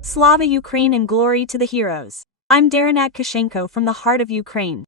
Slava Ukraine and glory to the heroes. I'm Darina Tkachenko from the heart of Ukraine.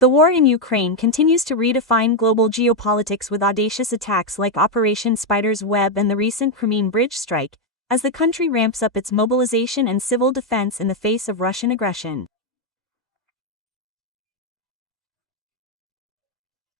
The war in Ukraine continues to redefine global geopolitics with audacious attacks like Operation Spider's Web and the recent Crimean bridge strike, as the country ramps up its mobilization and civil defense in the face of Russian aggression.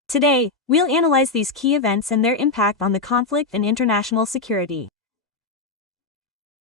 Today, we'll analyze these key events and their impact on the conflict and international security.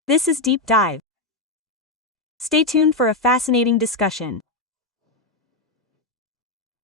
This is Deep Dive. Stay tuned for a fascinating discussion.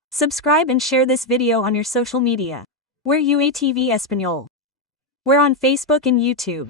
Subscribe and share this video on your social media. We're UATV Español. We're on Facebook and YouTube.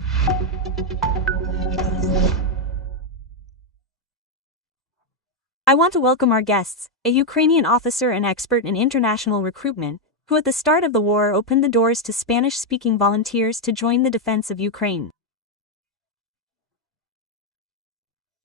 I want to welcome our guests, a Ukrainian officer and expert in international recruitment, who at the start of the war opened the doors to Spanish-speaking volunteers to join the defense of Ukraine.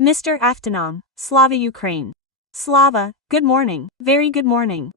Mr. Avtonom, Slava Ukraine. Slava, good morning, very good morning.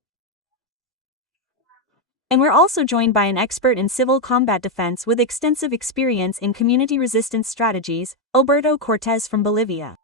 And we're also joined by an expert in civil combat defense with extensive experience in community resistance strategies, Alberto Cortez from Bolivia.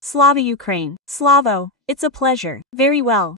Slava Ukraine. Slavo, it's a pleasure, very well.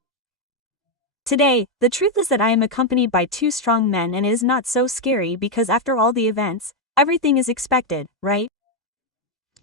Today, the truth is that I am accompanied by two strong men and it is not so scary because after all the events, everything is expected, right?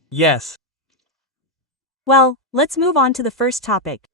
Yes. Well, let's move on to the first topic.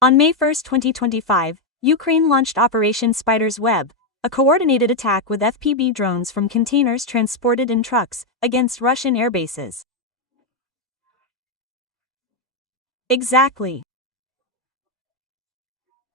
On May 1, 2025, Ukraine launched Operation Spider's Web, a coordinated attack with FPV drones from containers transported in trucks, against Russian airbases. Exactly.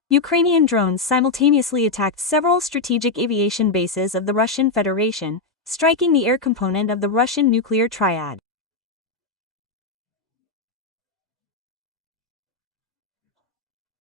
Ukrainian drones simultaneously attacked several strategic aviation bases of the Russian Federation, striking the air component of the Russian nuclear triad.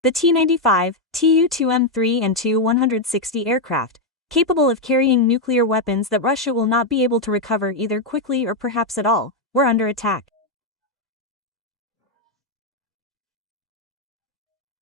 The T-95, Tu-2M3 and Tu-160 aircraft, capable of carrying nuclear weapons that Russia will not be able to recover either quickly or perhaps at all, were under attack.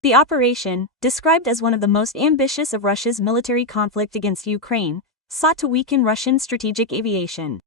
The operation, described as one of the most ambitious of Russia's military conflict against Ukraine, sought to weaken Russian strategic aviation.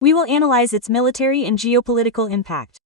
We will analyze its military and geopolitical impact.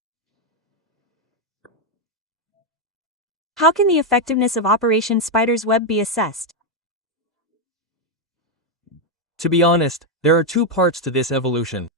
How can the effectiveness of Operation Spider's Web be assessed? To be honest, there are two parts to this evolution.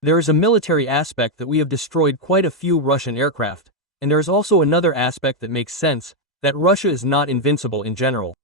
There is a military aspect that we have destroyed quite a few Russian aircraft, and there is also another aspect that makes sense, that Russia is not invincible in general.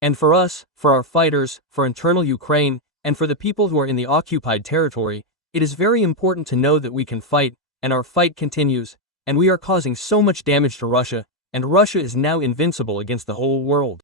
And for us, for our fighters, for internal Ukraine, and for the people who are in the occupied territory, it is very important to know that we can fight, and our fight continues, and we are causing so much damage to Russia, and Russia is now invincible against the whole world.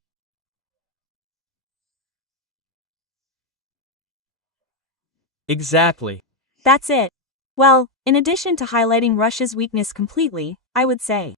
Exactly. That's it. Well, in addition to highlighting Russia's weakness completely, I would say.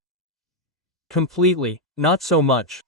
Completely, not so much.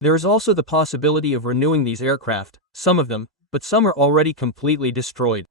There is also the possibility of renewing these aircraft, some of them, but some are already completely destroyed.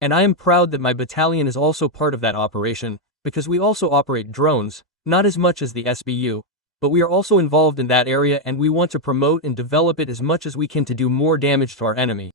And I am proud that my battalion is also part of that operation, because we also operate drones, not as much as the SBU, but we are also involved in that area and we want to promote and develop it as much as we can to do more damage to our enemy.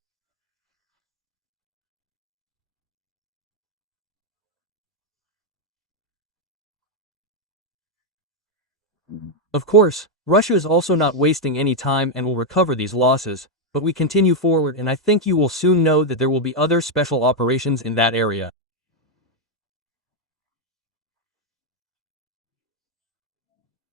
Of course, Russia is also not wasting any time and will recover these losses, but we continue forward and I think you will soon know that there will be other special operations in that area.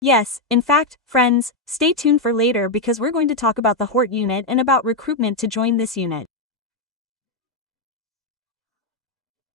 Yes, in fact, friends, stay tuned for later because we're going to talk about the Hort unit and about recruitment to join this unit.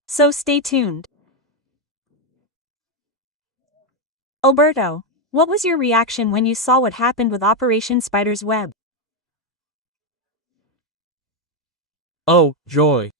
So stay tuned. Alberto, what was your reaction when you saw what happened with Operation Spider's Web? Oh, joy.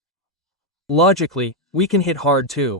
Logically, we can hit hard too.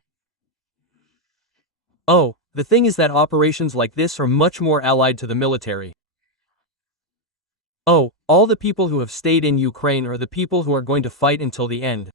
Oh, the thing is that operations like this are much more allied to the military. Oh, all the people who have stayed in Ukraine are the people who are going to fight until the end.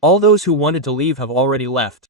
All those who wanted to leave have already left.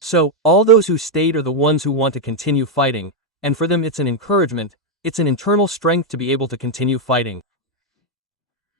So, all those who stayed are the ones who want to continue fighting, and for them it's an encouragement, it's an internal strength to be able to continue fighting.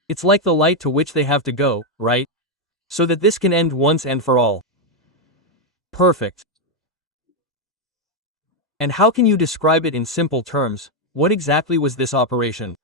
It's like the light to which they have to go, right? So that this can end once and for all. Perfect. And how can you describe it in simple terms? What exactly was this operation?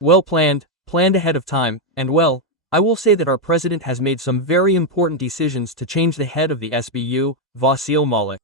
Well planned, planned ahead of time, and well, I will say that our president has made some very important decisions to change the head of the SBU, Vasyl Malik.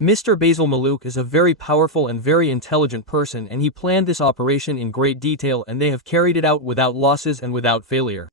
Mr. Basil Maluk is a very powerful and very intelligent person, and he planned this operation in great detail, and they have carried it out without losses and without failure.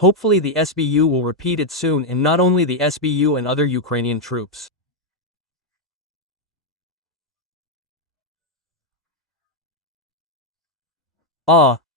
Hopefully the SBU will repeat it soon, and not only the SBU and other Ukrainian troops.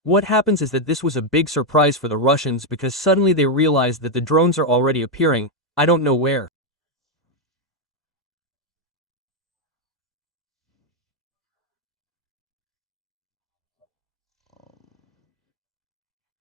What happens is that this was a big surprise for the Russians because suddenly they realized that the drones are already appearing, I don't know where.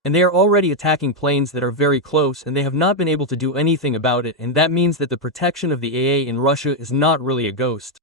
And they are already attacking planes that are very close, and they have not been able to do anything about it, and that means that the protection of the AA in Russia is not really a ghost.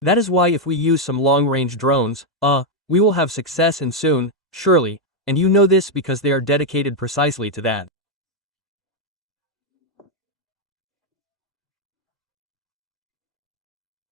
That is why if we use some long-range drones, we will have success, and soon, surely, and you know this because they are dedicated precisely to that.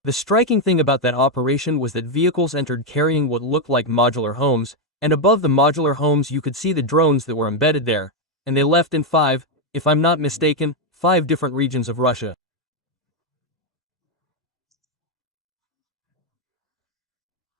The striking thing about that operation was that vehicles entered carrying what looked like modular homes, and above the modular homes you could see the drones that were embedded there, and they left in five, if I'm not mistaken, 5 different regions of Russia.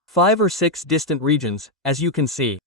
5 or 6 distant regions, as you can see.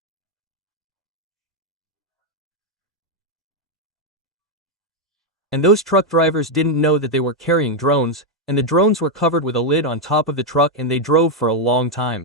And those truck drivers didn't know that they were carrying drones, and the drones were covered with a lid on top of the truck, and they drove for a long time.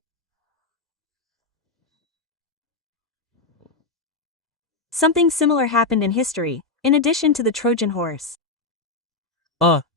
Something similar happened in history, in addition to the Trojan horse.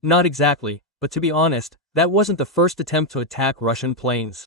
Not exactly, but to be honest, that wasn't the first attempt to attack Russian planes.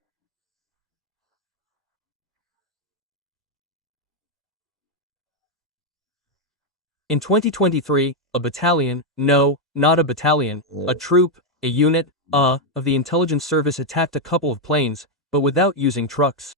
In 2023, a battalion, no, not a battalion, a troop, a unit, of the intelligence service attacked a couple of planes, but without using trucks.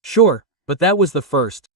Sure, but that was the first.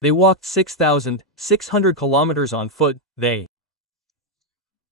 They walked 6,600 kilometers on foot, they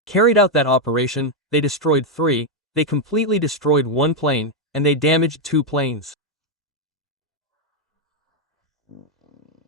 carried out that operation, they destroyed 3, they completely destroyed 1 plane, and they damaged 2 planes.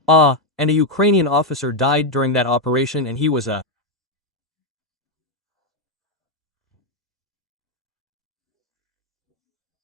And a Ukrainian officer died during that operation, and he was a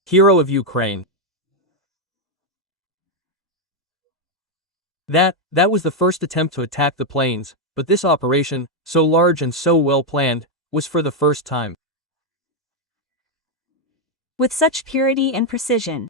hero of Ukraine. That was the first attempt to attack the planes, but this operation, so large and so well planned, was for the first time. With such purity and precision.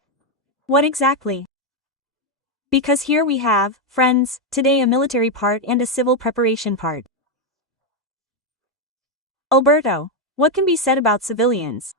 What exactly? Because here we have, friends, today a military part and a civil preparation part. Alberto, what can be said about civilians?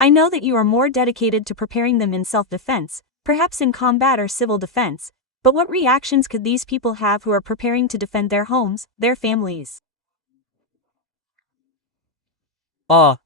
I know that you are more dedicated to preparing them in self-defense, perhaps in combat or civil defense, but what reactions could these people have who are preparing to defend their homes, their families?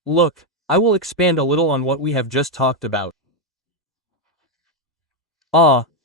Look, I will expand a little on what we have just talked about.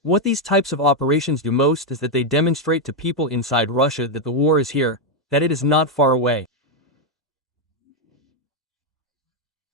What these types of operations do most is that they demonstrate to people inside Russia that the war is here, that it is not far away.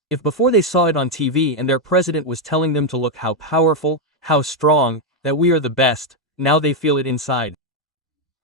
If before they saw it on TV and their president was telling them to look how powerful, how strong, that we are the best, now they feel it inside.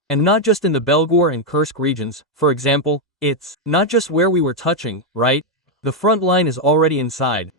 And not just in the Belgorod and Kursk regions, for example, it's not just where we were touching, right? The front line is already inside.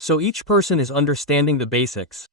So each person is understanding the basics.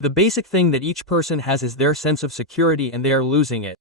The basic thing that each person has is their sense of security, and they are losing it.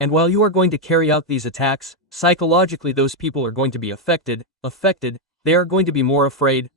And while you are going to carry out these attacks, psychologically those people are going to be affected, they are going to be more afraid.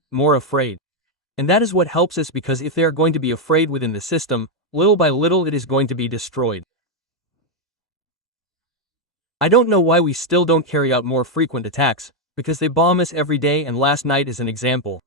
And that is what helps us, because if they are going to be afraid within the system, little by little it is going to be destroyed. I don't know why we still don't carry out more frequent attacks, because they bomb us every day, and last night is an example.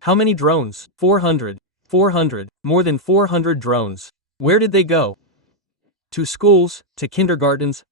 How many drones? 400. More than 400 drones. Where did they go? To schools, to kindergartens,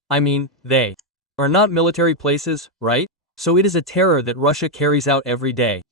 they are not military places, right? So it is a terror that Russia carries out every day.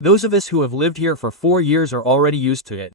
Those of us who have lived here for 4 years are already used to it.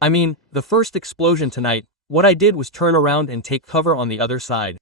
The first explosion tonight, what I did was turn around and take cover on the other side.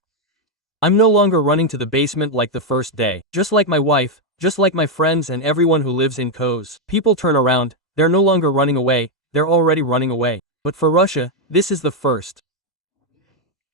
I'm no longer running to the basement like the first day. Just like my wife, just like my friends and everyone who lives in Kos. People turn around, they're no longer running away, they're already running away. But for Russia, this is the first.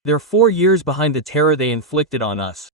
They're 4 years behind the terror they inflicted on us.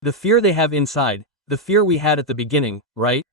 The fear they have inside, the fear we had at the beginning, right?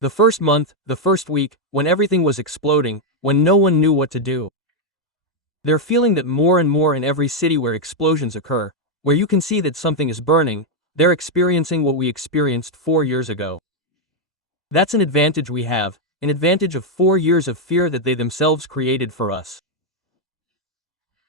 The first month, the first week, when everything was exploding, when no one knew what to do. They're feeling that more and more in every city where explosions occur, where you can see that something is burning, they're experiencing what we experienced 4 years ago. That's an advantage we have, an advantage of 4 years of fear that they themselves created for us.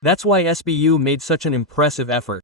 That's why SBU made such an impressive effort.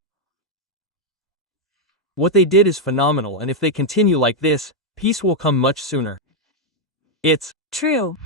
What they did is phenomenal, and if they continue like this, peace will come much sooner. It's true.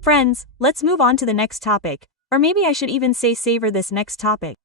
Friends, let's move on to the next topic, or maybe I should even say savor this next topic.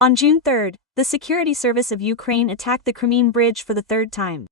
On June 3rd, the Security Service of Ukraine attacked the Crimean Bridge for the third time.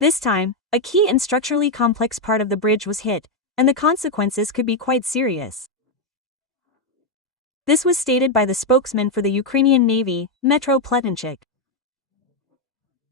This time, a key and structurally complex part of the bridge was hit, and the consequences could be quite serious. This was stated by the spokesman for the Ukrainian Navy, Metro Pletenchik.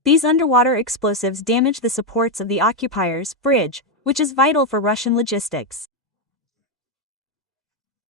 These underwater explosives damaged the supports of the occupiers' bridge, which is vital for Russian logistics.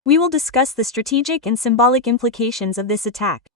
We will discuss the strategic and symbolic implications of this attack.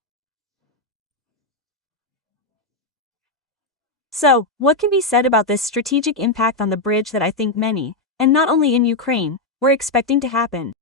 So, what can be said about this strategic impact on the bridge that I think many, and not only in Ukraine, were expecting to happen?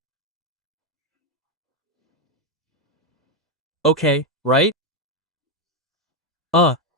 okay, right?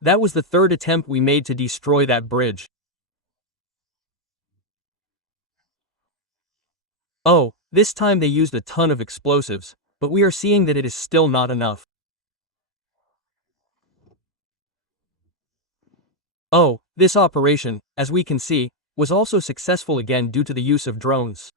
That was the third attempt we made to destroy that bridge. This time they used a ton of explosives, but we are seeing that it is still not enough. This operation, as we can see, was also successful again due to the use of drones.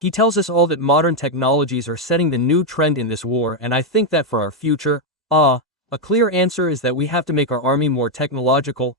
He tells us all that modern technologies are setting the new trend in this war, and I think that for our future, a clear answer is that we have to make our army more technological.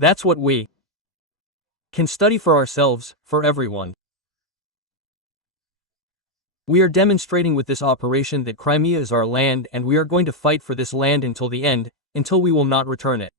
That's what we can study for ourselves, for everyone. We are demonstrating with this operation that Crimea is our land, and we are going to fight for this land until the end, until we will not return it.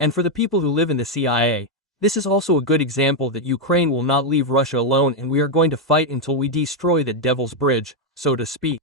And for the people who live in the CIA, this is also a good example that Ukraine will not leave Russia alone, and we are going to fight until we destroy the Devil's Bridge, so to speak.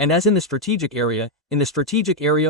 And as in the strategic area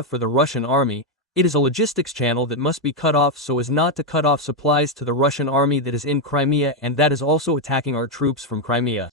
for the Russian army, it is a logistics channel that must be cut off so as not to cut off supplies to the Russian army that is in Crimea, and that is also attacking our troops from Crimea.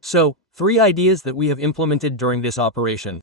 So, 3 ideas that we have implemented during this operation.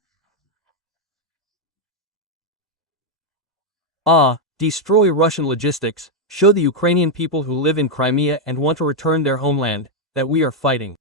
Destroy Russian logistics, show the Ukrainian people who live in Crimea and want to return their homeland, that we are fighting.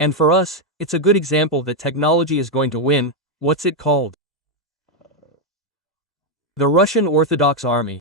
And for us, it's a good example that technology is going to win. What's it called? The Russian Orthodox Army.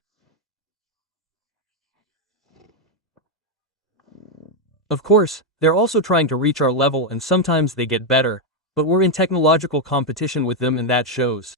Of course, they're also trying to reach our level and sometimes they get better, but we're in technological competition with them and that shows.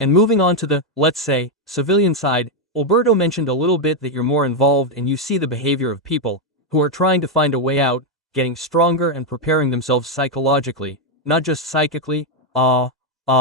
And moving on to the, let's say, civilian side, Alberto mentioned a little bit that you're more involved and you see the behavior of people who are trying to find a way out, getting stronger and preparing themselves psychologically, not just psychically, not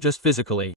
just physically.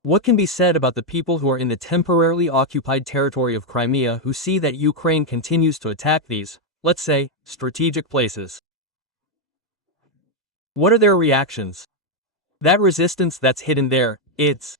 What can be said about the people who are in the temporarily occupied territory of Crimea who see that Ukraine continues to attack these, let's say, strategic places? What are their reactions? That resistance that's hidden there, it's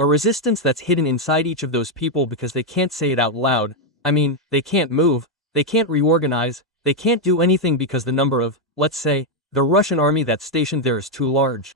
a resistance that's hidden inside each of those people because they can't say it out loud. I mean, they can't move, they can't reorganize, they can't do anything because the number of, let's say, the Russian army that's stationed there is too large.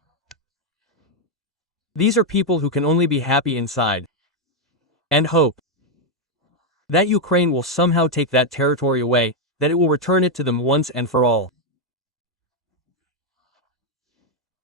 These are people who can only be happy inside and hope that Ukraine will somehow take that territory away, that it will return it to them once and for all.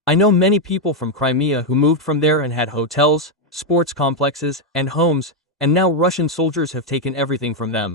I know many people from Crimea who moved from there and had hotels, sports complexes, and homes, and now Russian soldiers have taken everything from them.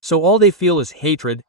So all they feel is hatred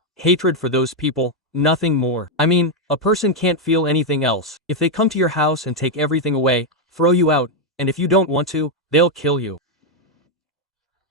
for those people, nothing more. I mean, a person can't feel anything else. If they come to your house and take everything away, throw you out, and if you don't want to, they'll kill you.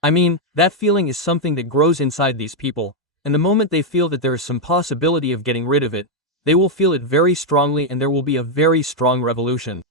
I mean, that feeling is something that grows inside these people, and the moment they feel that there is some possibility of getting rid of it, they will feel it very strongly and there will be a very strong revolution.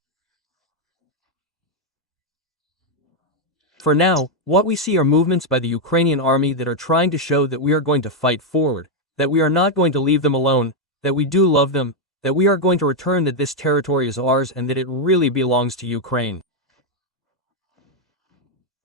For now, what we see are movements by the Ukrainian army that are trying to show that we are going to fight forward, that we are not going to leave them alone, that we do love them, that we are going to return, that this territory is ours and that it really belongs to Ukraine.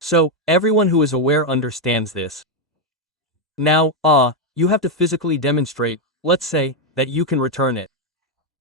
So, everyone who is aware understands this. Now, you have to physically demonstrate, let's say, that you can return it.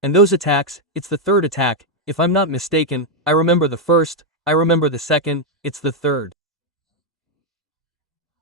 And those attacks, it's the third attack, if I'm not mistaken, I remember the first, I remember the second, it's the third.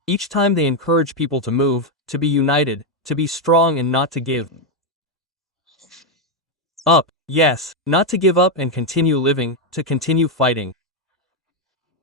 Each time they encourage people to move, to be united, to be strong and not to give up. Yes, not to give up and continue living, to continue fighting.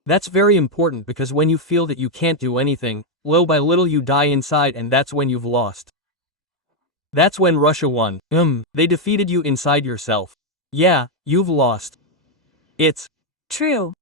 That's very important because when you feel that you can't do anything, little by little you die inside and that's when you've lost. That's when Russia won. They defeated you inside yourself. Yeah, you've lost. It's true.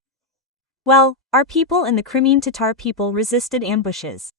Well, our people and the Crimean Tatar people resisted ambushes.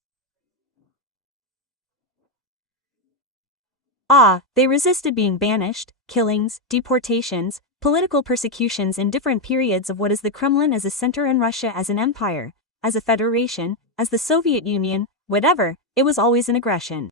They resisted being banished, killings, deportations, political persecutions in different periods of what is the Kremlin as a center and Russia as an empire, as a federation, as the Soviet Union, whatever, it was always an aggression.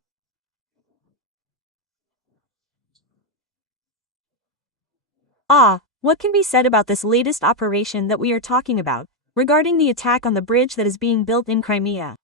What can be said about this latest operation that we are talking about, regarding the attack on the bridge that is being built in Crimea?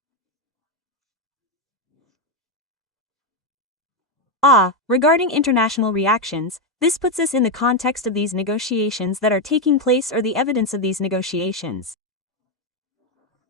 Regarding international reactions, this puts us in the context of these negotiations that are taking place or the evidence of these negotiations.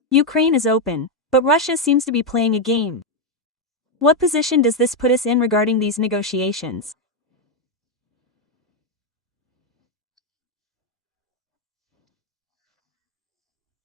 Ukraine is open, but Russia seems to be playing a game. What position does this put us in regarding these negotiations?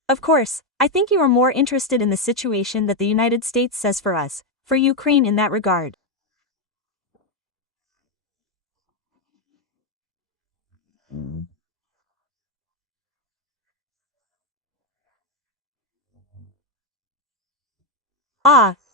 Of course, I think you are more interested in the situation that the United States says for us, for Ukraine in that regard.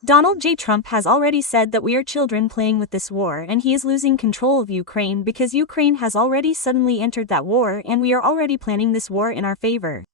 Donald J. Trump has already said that we are children playing with this war and he is losing control of Ukraine because Ukraine has already suddenly entered that war and we are already planning this war in our favor.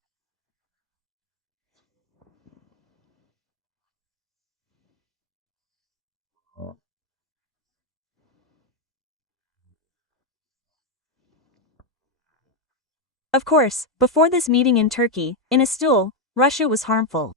Of course, before this meeting in Turkey, in a stool, Russia was harmful.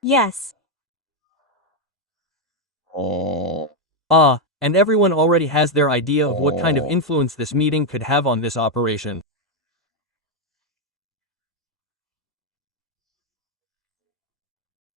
Yes. And everyone already has their idea of what kind of influence this meeting could have on this operation.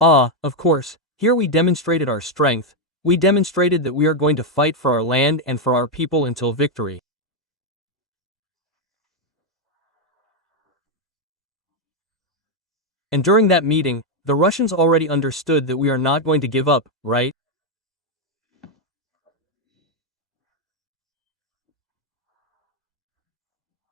Of course, here we demonstrated our strength. We demonstrated that we are going to fight for our land and for our people until victory. And during that meeting, the Russians already understood that we are not going to give up, right?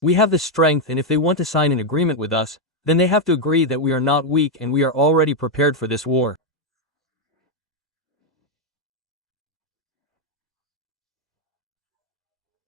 We have the strength, and if they want to sign an agreement with us, then they have to agree that we are not weak and we are already prepared for this war.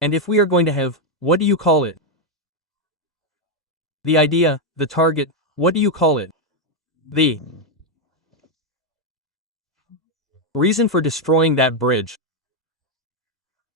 And if we are going to have, what do you call it? The idea, the target, what do you call it? The reason for destroying that bridge.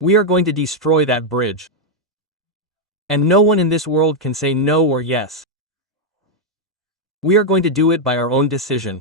We are going to destroy that bridge. And no one in this world can say no or yes. We are going to do it by our own decision.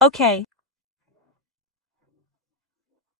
Okay.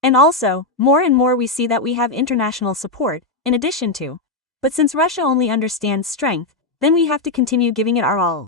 And also, more and more we see that we have international support, in addition to. But since Russia only understands strength, then we have to continue giving it our all.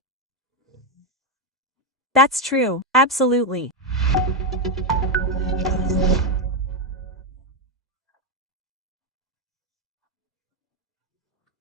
That's true, absolutely.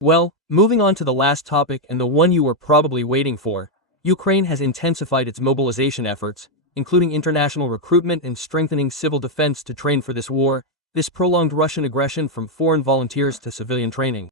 Well, moving on to the last topic and the one you were probably waiting for, Ukraine has intensified its mobilization efforts, including international recruitment and strengthening civil defense to train for this war, this prolonged Russian aggression from foreign volunteers to civilian training.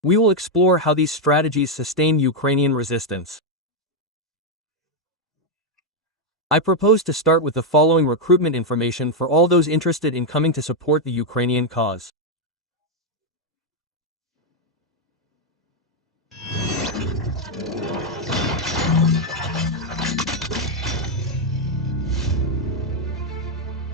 We will explore how these strategies sustain Ukrainian resistance. I propose to start with the following recruitment information for all those interested in coming to support the Ukrainian cause.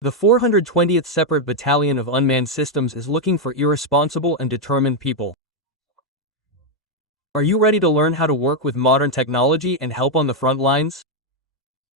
The 420th Separate Battalion of Unmanned Systems is looking for irresponsible and determined people. Are you ready to learn how to work with modern technology and help on the front lines?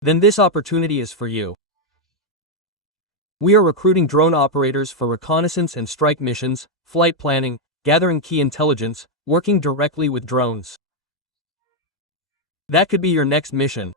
Then this opportunity is for you. We are recruiting drone operators for reconnaissance and strike missions, flight planning, gathering key intelligence, working directly with drones. That could be your next mission.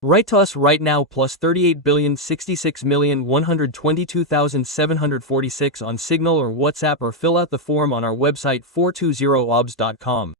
Write to us right now plus 38,066,122,746 on Signal or WhatsApp or fill out the form on our website 420obs.com.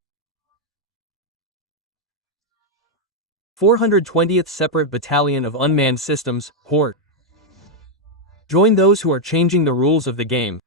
420th Separate Battalion of Unmanned Systems, HORT. Join those who are changing the rules of the game.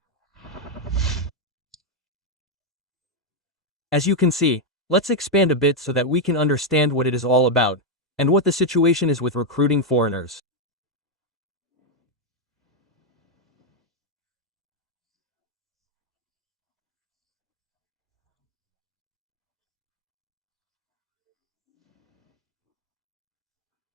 As you can see, let's expand a bit so that we can understand what it is all about, and what the situation is with recruiting foreigners.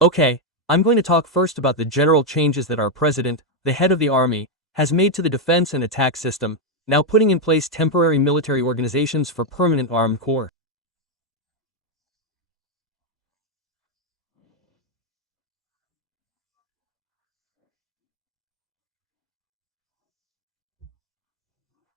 Okay, I'm going to talk first about the general changes that our president, the head of the army, has made to the defense and attack system, now putting in place temporary military organizations for permanent armed corps.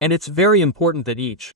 And it's very important that each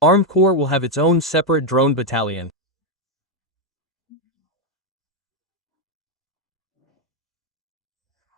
armed corps will have its own separate drone battalion.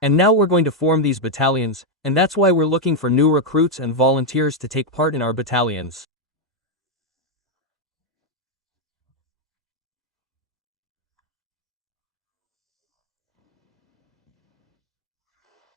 And now we're going to form these battalions, and that's why we're looking for new recruits and volunteers to take part in our battalions.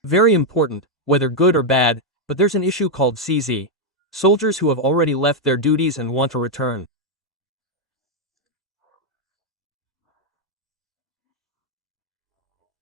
Very important, whether good or bad, but there's an issue called CZ. Soldiers who have already left their duties and want to return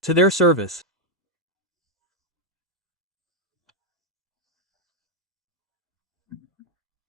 to their service.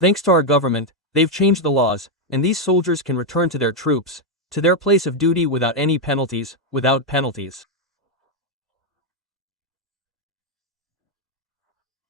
Thanks to our government, they've changed the laws, and these soldiers can return to their troops, to their place of duty without any penalties, without penalties.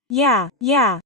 Yeah.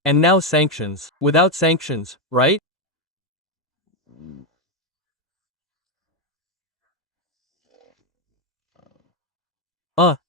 And now sanctions. Without sanctions, right?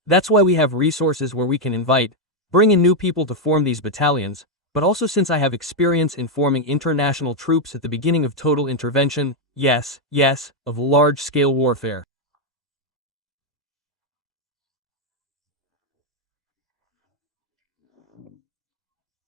That's why we have resources where we can bring in new people to form these battalions, but also since I have experience in forming international troops at the beginning of total intervention, yes, of large-scale warfare.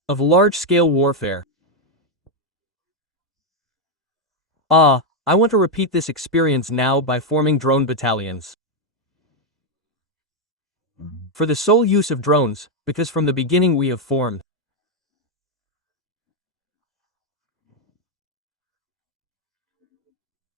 Of large-scale warfare. I want to repeat this experience now by forming drone battalions. For the sole use of drones, because from the beginning we have formed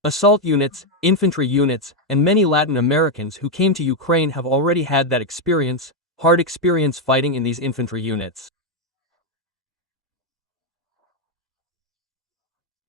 assault units, infantry units, and many Latin Americans who came to Ukraine have already had that experience, hard experience fighting in these infantry units.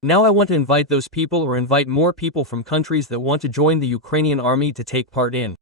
Now I want to invite those people or invite more people from countries that want to join the Ukrainian army to take part in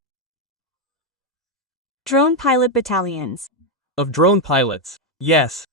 drone pilot battalions. Of drone pilots. Yes.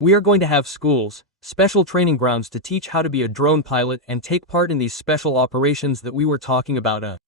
We are going to have schools, special training grounds to teach how to be a drone pilot and take part in these special operations that we were talking about a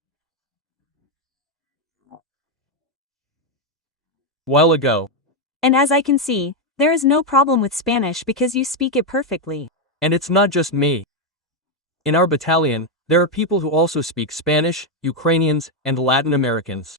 while ago. And as I can see, there is no problem with Spanish because you speak it perfectly. And it's not just me. In our battalion, there are people who also speak Spanish, Ukrainians, and Latin Americans.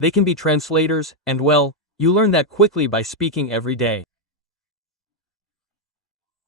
They can be translators, and well, you learn that quickly by speaking every day.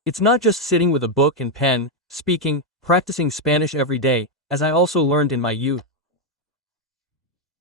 It's not just sitting with a book and pen, speaking, practicing Spanish every day, as I also learned in my youth.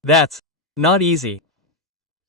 That's not easy.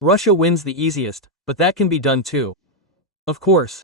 Russia wins the easiest, but that can be done too. Of course.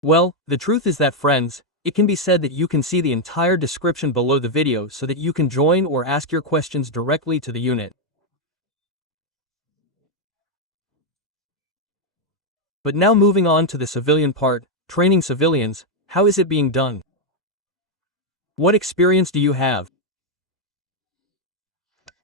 Well, the truth is that friends, it can be said that you can see the entire description below the video so that you can join or ask your questions directly to the unit. But now moving on to the civilian part, training civilians, how is it being done? What experience do you have?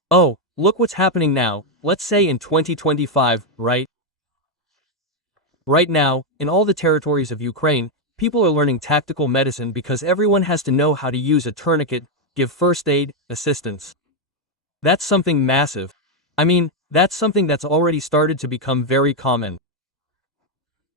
Oh, look what's happening now, let's say in 2025, right? Right now, in all the territories of Ukraine, people are learning tactical medicine because everyone has to know how to use a tourniquet, give first aid, assistance. That's something massive. I mean, that's something that's already started to become very common.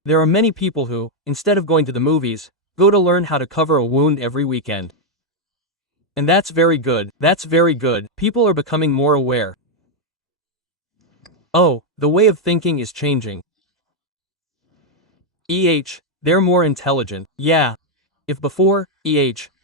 There are many people who, instead of going to the movies, go to learn how to cover a wound every weekend. And that's very good, people are becoming more aware. Oh, the way of thinking is changing. They're more intelligent, yeah. If before,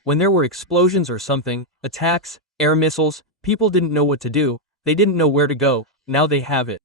when there were explosions or something, attacks, air missiles, people didn't know what to do, they didn't know where to go, now they have it.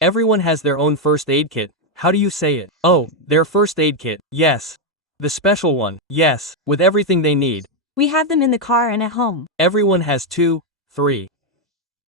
Everyone has their own first aid kit, how do you say it? Oh, their first aid kit, yes. The special one, yes, with everything they need. We have them in the car and at home. Everyone has 2, 3.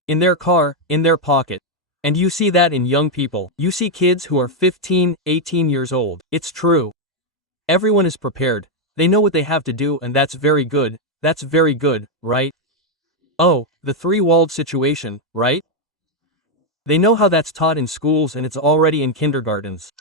In their car, in their pocket. And you see that in young people. You see kids who are 15, 18 years old. It's true. Everyone is prepared. They know what they have to do and that's very good, right? Oh, the three-walled situation, right? They know how that's taught in schools and it's already in kindergartens.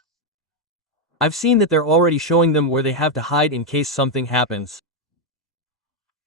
I've seen that they're already showing them where they have to hide in case something happens.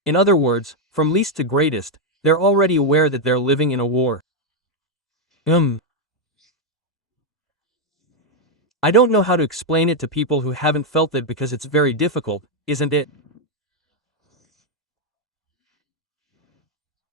In other words, from least to greatest, they're already aware that they're living in a war. I don't know how to explain it to people who haven't felt it because it's very difficult, isn't it?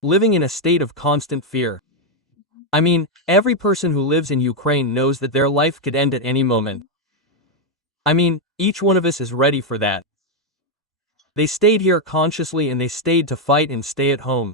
Living in a state of constant fear. I mean, every person who lives in Ukraine knows that their life could end at any moment. I mean, each one of us is ready for that. They stayed here consciously and they stayed to fight and stay at home.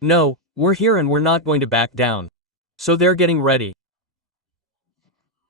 No, we're here and we're not going to back down. So they're getting ready.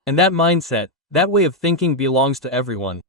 And that mindset, that way of thinking belongs to everyone.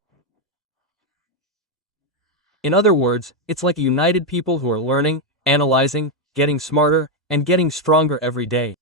In other words, it's like a united people who are learning, analyzing, getting smarter, and getting stronger every day.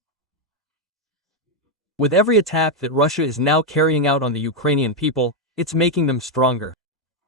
With every attack that Russia is now carrying out on the Ukrainian people, it's making them stronger.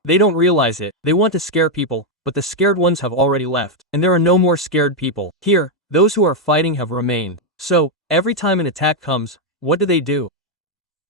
They don't realize it, they want to scare people, but the scared ones have already left, and there are no more scared people. Here, those who are fighting have remained. So, every time an attack comes, what do?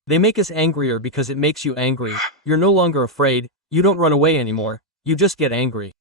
They make us angrier because it makes you angry. You're no longer afraid, you don't run away anymore, you just get angry.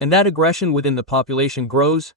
And that aggression within the population grows.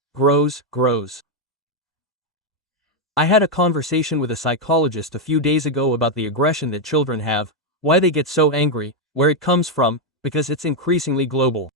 I had a conversation with a psychologist a few days ago about the aggression that children have, why they get so angry, where it comes from, because it's increasingly global.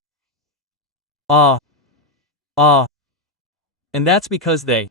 And that's because they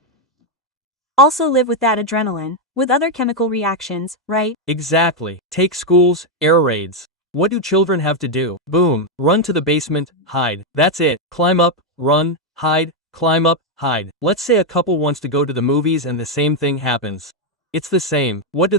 also live with that adrenaline, with other chemical reactions, right? Exactly. Take schools, air raids. What do children have to do? Boom. Run to the basement, hide. That's it. Climb up, run, hide, climb up, hide. Let's say a couple wants to go to the movies and the same thing happens. It's the same. What do?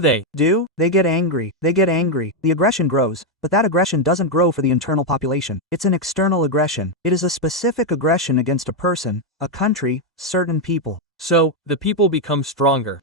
They get angry. The aggression grows, but that aggression doesn't grow for the internal population. It's an external aggression. It is a specific aggression against a person, a country, certain people. So, the people become stronger.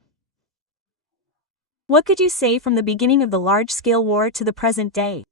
What could you say from the beginning of the large-scale war to the present day?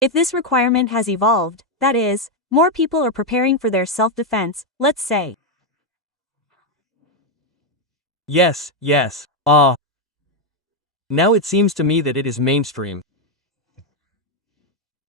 If this requirement has evolved, that is, more people are preparing for their self-defense, let's say. Yes. Now it seems to me that it is mainstream.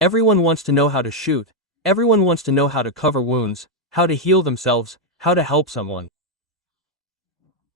Everyone wants to know how to shoot. Everyone wants to know how to cover wounds, how to heal themselves, how to help someone.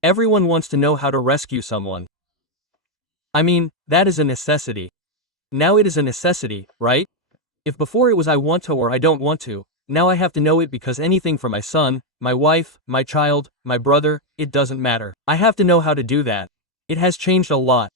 Everyone wants to know how to rescue someone. I mean, that is a necessity. Now it is a necessity, right? If before it was I want to or I don't want to, now I have to know it because anything for my son, my wife, my child, my brother, it doesn't matter. I have to know how to do that. It has changed a lot.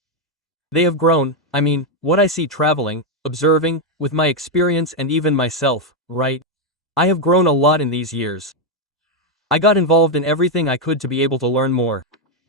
They have grown, I mean, what I see traveling, observing, with my experience and even myself, right? I have grown a lot in these years. I got involved in everything I could to be able to learn more.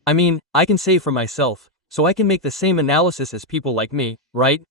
I mean, I can say for myself, so I can make the same analysis as people like me, right?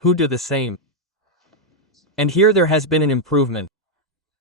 Who do the same. And here there has been an improvement.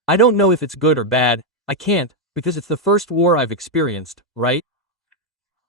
I don't know if it's good or bad, I can't, because it's the first war I've experienced, right?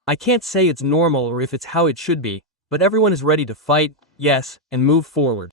I can't say it's normal or if it's how it should be, but everyone is ready to fight, yes, and move forward.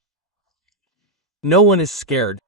No one is scared.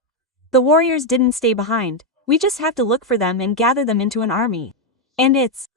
The warriors didn't stay behind, we just have to look for them and gather them into an army. And it's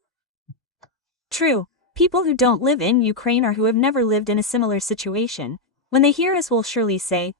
true, people who don't live in Ukraine or who have never lived in a similar situation, when they hear us will surely say,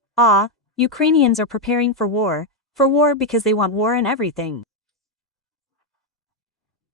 Ukrainians are preparing for war because they want war and everything.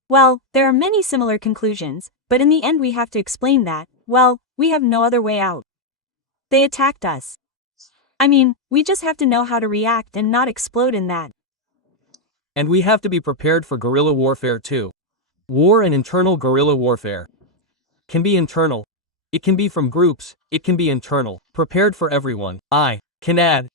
Well, there are many similar conclusions, but in the end we have to explain that, well, we have no other way out. They attacked us. I mean, we just have to know how to react and not explode in that. And we have to be prepared for guerrilla warfare too. War and internal guerrilla warfare. Can be internal. It can be from groups, it can be internal. Prepared for everyone. I can add.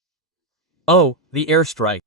The airstrike.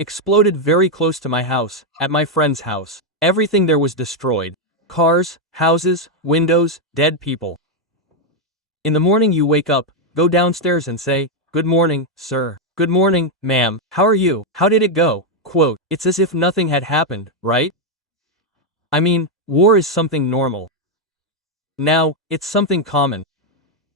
Exploded very close to my house, at my friend's house. Everything there was destroyed. Cars, houses, windows, dead people. In the morning you wake up, go downstairs and say, "Good morning, sir. Good morning, ma'am. How are you? How did it go?" Quote, it's as if nothing had happened, right? I mean, war is something normal. Now, it's something common.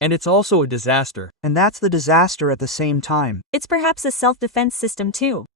And it's also a disaster. And that's the disaster at the same time. It's perhaps a self-defense system too.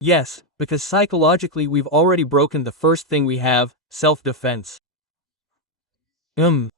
Yes, because psychologically we've already broken the first thing we have, self-defense.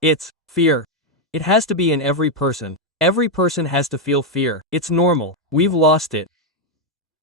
It's fear. It has to be in every person. Every person has to feel fear. It's normal. We've lost it.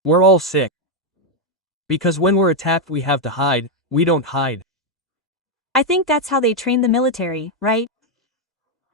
We're all sick. Because when we're attacked we have to hide, we don't hide. I think that's how they train the military, right?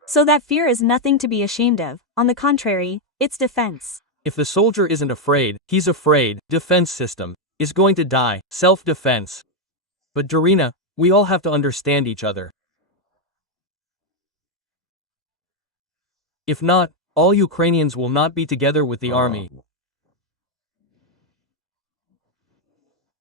So that fear is nothing to be ashamed of, on the contrary, it's defense. If the soldier isn't afraid, he's afraid, defense system, is going to die, self-defense. But Darina, we all have to understand each other. If not, all Ukrainians will not be together with the army.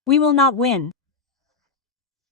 We will not win.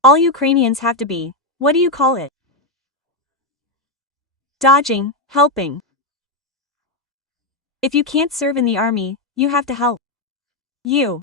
All Ukrainians have to be, what do you call it? Dodging, helping. If you can't serve in the army, You have to help. You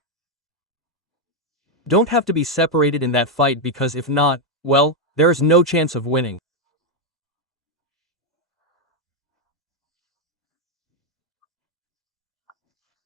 don't have to be separated in that fight because if not, well, there is no chance of winning.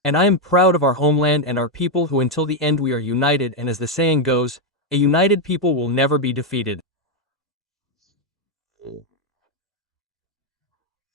And I am proud of our homeland and our people who until the end we are united, and as the saying goes, a united people will never be defeated.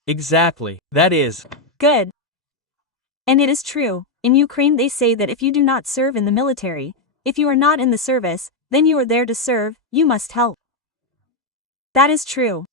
Exactly, that is. Good. And it is true, in Ukraine they say that if you do not serve in the military, if you are not in the service, then you are there to serve, you must help. That is true.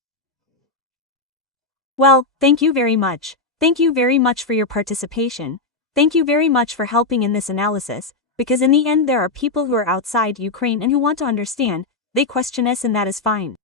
Well, thank you very much. Thank you very much for your participation. Thank you very much for helping in this analysis, because in the end there are people who are outside Ukraine and who want to understand, they question us and that is fine.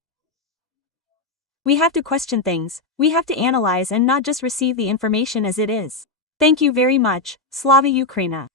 We have to question things, we have to analyze and not just receive the information as it is. Thank you very much, Slava Ukraina.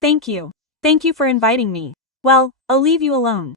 Thank you. Thank you for inviting me. Well, I'll leave you alone.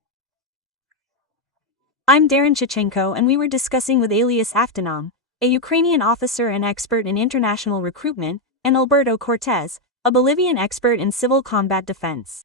I'm Darina Tkachenko and we were discussing with alias Avtonom, a Ukrainian officer and expert in international recruitment, and Alberto Cortez, a Bolivian expert in civil combat defense.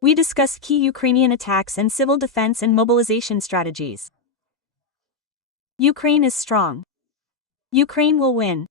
We discussed key Ukrainian attacks and civil defense and mobilization strategies. Ukraine is strong. Ukraine will win.